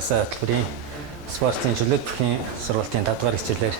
Улаасаа хөтөлбөрийн спортын чөлөөтөхийн сургалтын 5 дугаар хичээлээр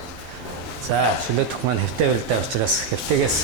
за чөлөөтөх маань хэвтэй байлдаа учраас хэвтэйгээс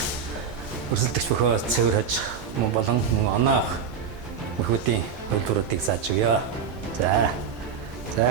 өрсөлдөгч бөхөө цэвэр хож болон оноо мөхүүдийн хөлбөрүүдийг зааж өгье. За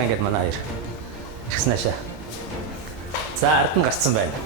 ингээд манай хоёр ирсэн ашаа. За ард нь гарцсан байна.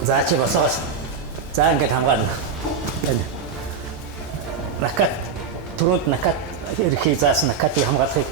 За чи босоос. За ингээд хамгаална. Энэ накат түрүүнд накат эрхий заасан накатыг хамгаалахыг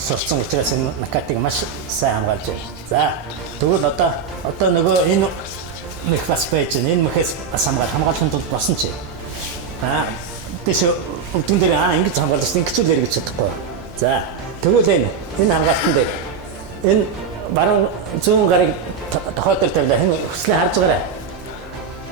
сурцсан учраас энэ накатыг маш сайн хамгаалж байна. За тэгвэл одоо нөгөө энэ мэх бас байж энэ мэхээс бас хамгаалахын тулд босон чи. Тэш өвдөн дээр ингэж хамгаалж ингэж л эргэж чадахгүй. За тэгвэл энэ хамгаалтан дээр энэ баруун зүүн гарыг тохиолдол тавьлаа. Энэ хүслээ харж байгаарай.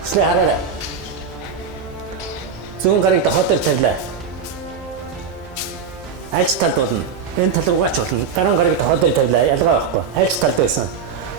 Хүслээ хараарай. Зүүн гарыг тохиолдол тавьлаа. Альч талд болно. Энэ тал руугаач болно. Баруун гарыг тохиолдол тавьлаа. Ялгаа байхгүй. Альч талд байсан.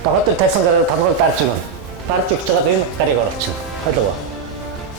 Тохиолдол тавьсан гарыг толгойд дарж өгнө. Дарж өгч байгаа энэ гарыг оруулчихна. Ойлгоо.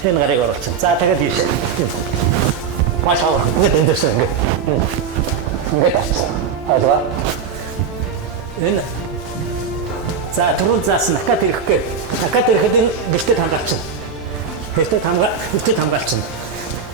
Энэ гарыг оруулчихна. За тэгээд ийш. Маш авах. Ингээд эндэрсэн ингээд. Ингээд авчихсан. Ойлгоо. Энэ за түрүүн заасан накат ирэх гээд накат ирэхэд энэ гэртээ хамгаалчихна. Гэртээ хамгаалчихна.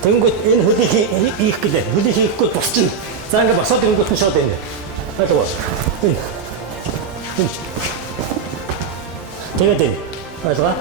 Тэнгүүт энэ хөлийг хийх гэлээ. Хөлийг хийхгүй босчихно. За ингээд босоод ирэнгүүт нь шууд энэ. Ойлгоо. Тэгээд энэ. Ойлгоо.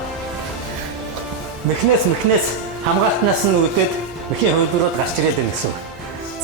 Мехнес хамгаалтнаас нь үүдээд мэхийн хөлбөрөд гарч ирээд байна гэсэн үг.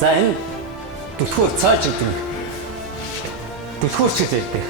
За энэ түлхүүр цааж гэдэг юм. Түлхүүрч гэж ярьдаг.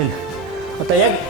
Энэ одоо яг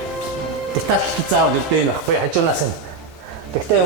деталь заавал өгдөө юм байхгүй хажуунаас нь. Тэгтээ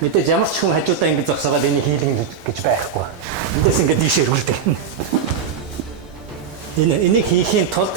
мэдээж ямар ч хүн хажуудаа ингэж зогсоогоод энийг хийлгэн гэж байхгүй. Эндээс ингэ дийш өргөлдөг. Энийг хийхийн тулд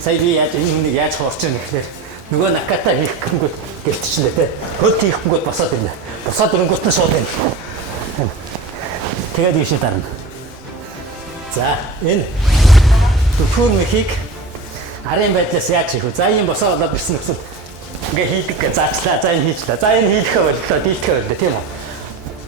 сая би яаж энэ хүнийг яаж хуурч байгаа гэхээр нөгөө наката хийх гингүүд гэлтчихлээ те. Хөлт хийх гингүүд босоод ирнэ. Босоод ирэнгүүт нь шууд энэ. Тэгээд дийш дарна. За энэ түлхүүр мэхийг арын байдлаас яаж хийх вэ? За ийм босоо болоод ирсэн гэсэн. Ингээ хийдэг гэж заачлаа. За энэ хийчлээ. За энэ хийхээ боллоо, дийлдэхээ боллоо тийм үү?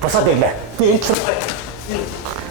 Босоод ирлээ. Би энэ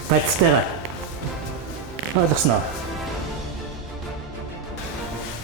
байцтай. Ойлгосноо.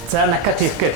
За накат хийх гээд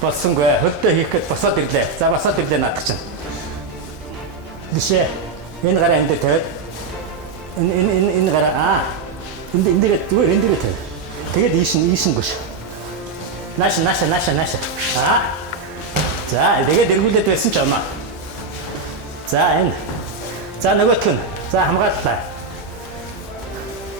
болсонгүй. Хөлтөө хийх гээд босоод ирлээ. За босоод ирлээ наадах чинь. Бишээ. Энэ гараа энэ дээр тавиад энэ гараа энэ дээр зүгээр энэ дээр тавиад. Тэгээд ийшин гүш. Наша. За тэгээд эргүүлээд байсан ч амаа. За энэ. За нөгөөх нь. За хамгааллаа.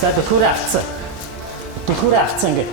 За түлхүүрээ авцсан. Ингээд.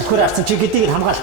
Түлхүүрээ авцсан чи гэдгийг хамгаал.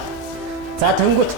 За тэнгүүт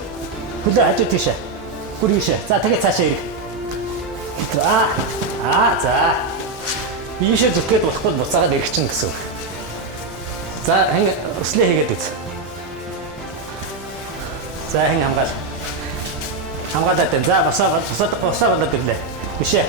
хөлөө хажуу тийшээ. Бүр ийшээ. За тэгээд цаашаа ирэх. За. Ийшээ зүтгээд болохгүй буцаагаад ирэх чинь гэсэн үг. За хин өслөө хийгээд үз. За хин хамгаалаад байна. За босоо болоод ирлээ. Бишээ.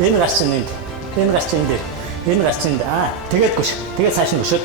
Энэ гарч чинь энд. Энэ гарч чинь дээр. Энэ гарч чинь тэгээд гүш. Тэгээд цааш нь гүшөөд.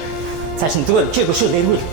Цааш нь зүгээр чи гүшөөд эргүүл.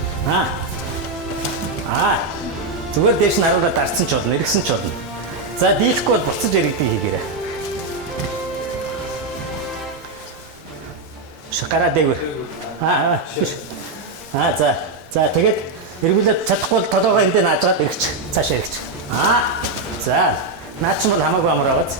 Зүгээр дээш нь харуулаад дарцсан ч болно, эргэсэн ч болно. За дийлэхгүй бол буцаж эргэдэг хийгээрэй. Шакара дээгүүр. За тэгээд эргүүлээд чадахгүй бол толгоо эндээ наажгаад эргэж. Цаашаа эргэж. За наач бол хамаагүй амар байгааз.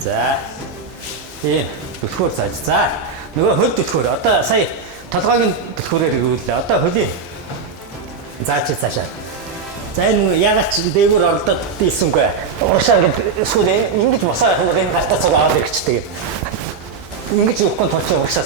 За түлхүүр зааж. За нөгөө хөл түлхүүр. Одоо сая толгойн түлхүүрээр эргүүллээ. Одоо хөлийн заач цаашаа. За энэ ягаад ч дээгүүр оролдоод ийсэнгүй. Уушаа сүүл ингэж босоо явах юм энэ гартаа цуг аваад ирчихдэг юм. Ингэж өгөхгүй толчоо уушаа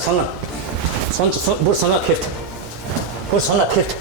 бүр соноод хэрт.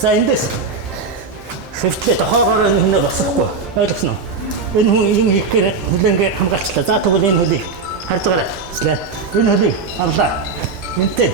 За эндээс хэвтлээ тохоогоор энэ босохгүй. Ойлгосноо. Энэ хүн юм хийхээр хүлэнгээ хамгаалчлаа. За тэгвэл энэ хөлийг харж байгаарай. Энэ хөлийг авлаа. Энтэй.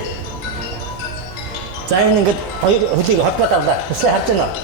За энэ ингээд хоёр хөлийг холбоод авлаа. Тэсээ харж байна уу?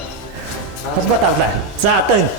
Холбоод авлаа. За одоо энэ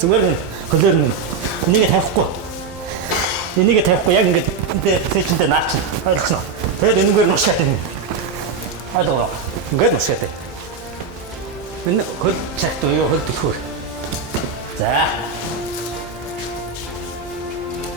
зүгээр хөлөөр энийг тавихгүй яг ингээд тэйчэндээ наач. Ойлгосноо. Тэгээд энэгээр нушгаад байна. Ойлгоо. Ингээд нушгаад байна. Энэ хөл чагт уу хөл түлхүүр. За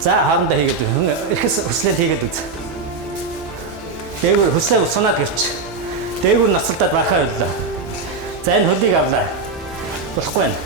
За харамдаа хийгээд ихэс хүслээд хийгээд үз. Дээгүүр хүслээ сунаад гэрч. Дээгүүр нацалдаад бахаа байлаа. За энэ хөлийг авлаа. Болохгүй байна.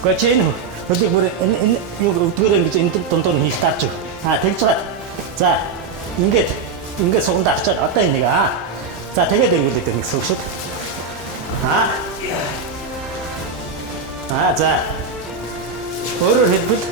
Гэхдээ чи энэ хөлийг бүр энэ юу өдгөрөө ингэж энэ дундуур нь хийх таарч. Тэгж байгаа. За ингээд сугандаа авчаад одоо энийг За тэгээд эргүүлээд ирнэ гэсэн үг шүү дээ. За. Өөрөөр хэлбэл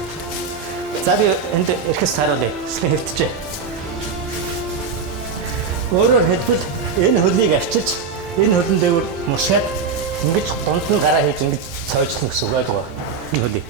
за би энд ирэхс тааруулъя. Эсвэл хэвтчихэ. Өөрөөр хэлбэл энэ хөлийг авчирч энэ хөлн дээр мушаад ингэж дунд нь гараа хийж ингэж цойжлно гэсэн үг байгаа. Энэ хөлийг.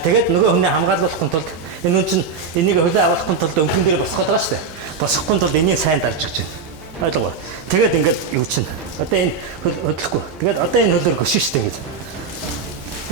Тэгээд нөгөө хүнээ хамгаалуулахын тулд энэ хүн чинь энийг хөлөө авахын тулд өмхөн дээр босгох байгаа шүү дээ. Босгохгүй тулд энийг сайн дарж өгч байна. Ойлгоо. Тэгээд ингээд юу чинь. Одоо энэ хөдлөхгүй. Тэгээд одоо энэ хөлөөр гөшин штэ гэж.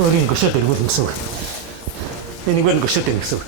Өөрийн гөшөөд эргүүлнэ гэсэн үг. Энийг нь гөшөөд ирнэ гэсэн үг.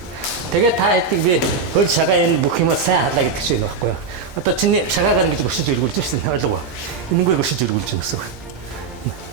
Тэгээд та хэдийг би хөл шагаа энэ бүх юмаа сайн халаа гэдэг чинь байхгүй юу? Одоо чиний шагаагаар ингэж гөшөж эргүүлж штэ. Ойлгоо. Энэгээр гөшөж эргүүлж гэнэ гэсэн үг.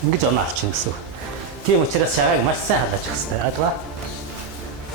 Ингэж оноо авчих гэсэн үг. Тийм учраас шагааг маш сайн халааж өгөх хэрэгтэй. Ойлгоо.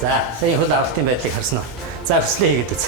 За, сая хөл авалтын байдлыг харсан уу? За, хүслээ хийгээд үз.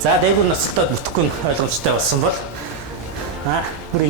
За дээгүүр ноцолдоод бүтэхгүй ойлгомжтой болсон бол бүр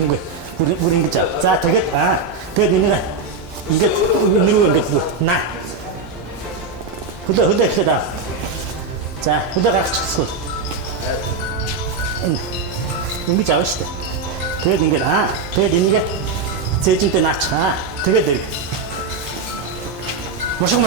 ингэж ав. За тэгээд энийг ингээд нэрүү ингээд хөлөө ихлээд аа. За хөлөө гаргачихсан. Ингэж авна шүү дээ. Тэгээд ингээд тэгээд энийг зээжинтэй наачих. Тэгээд мошиг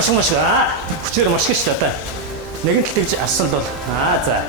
хүчээр мошиг шүү дээ. Нэгэн тал тэгж авсан бол за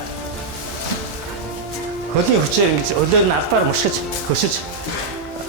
хөлийн хүчээр ингэж өдөр нь албаар мушгиж хөшиж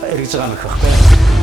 эргэж байгаа юм их байхгүй.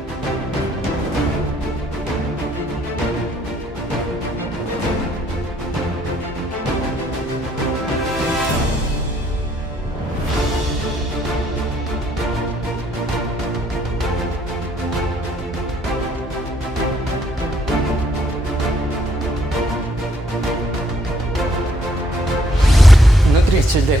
хичээлээр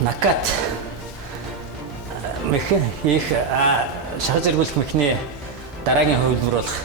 накат механик их шахаж эргүүлэх механий дараагийн хувилбар болох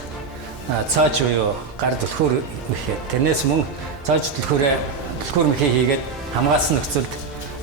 цааж буюу гар түлхүүр мэх. Тэрнээс мөн цааж түлхүүр мехийг хийгээд хамгаалсан нөхцөлд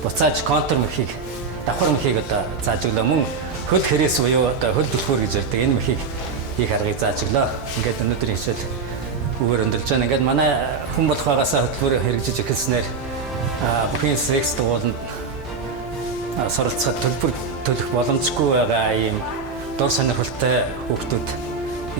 буцааж контур мехийг давхар мехийг одоо зааж өглөө мөн хөл хэрээс буюу одоо хөл түлхүүр гэж ярьдаг энэ мехийг хийх аргыг зааж өглөө. Ингээд өнөөдөр хичээл үгээр өндөрж байгаа. Ингээд манай хүн болох байгаасаа хөтөлбөр хэрэгжиж эхэлснээр бүхэн секс дугууланд суралцахад төлбөр төлөх боломжгүй байгаа ийм дур сонирхолтой хүүхдүүд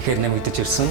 ихээр нэмэгдэж ирсэн.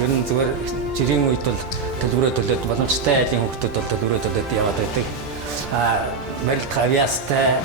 Ер нь зүгээр жирийн үед бол төлбөрөө төлөөд боломжтой айлын хүүхдүүд бол төлбөрөө төлөөд яваад байдаг. Мэрэлт авьяастай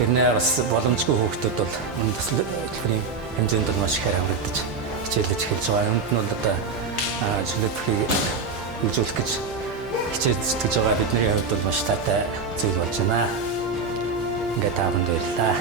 хэрнээ бас боломжгүй хүүхдүүд бол төлбөрийн хэмжээнд бол маш их хамрагдаж хичээлж эхэлж байгаа. Үүнд нь бол одоо чөлөөтхийг хөгжүүлэх гэж хичээж зүтгэж байгаа бидний хувьд бол маш таатай зүйл болж байна. Ингээд тааван баярлалаа.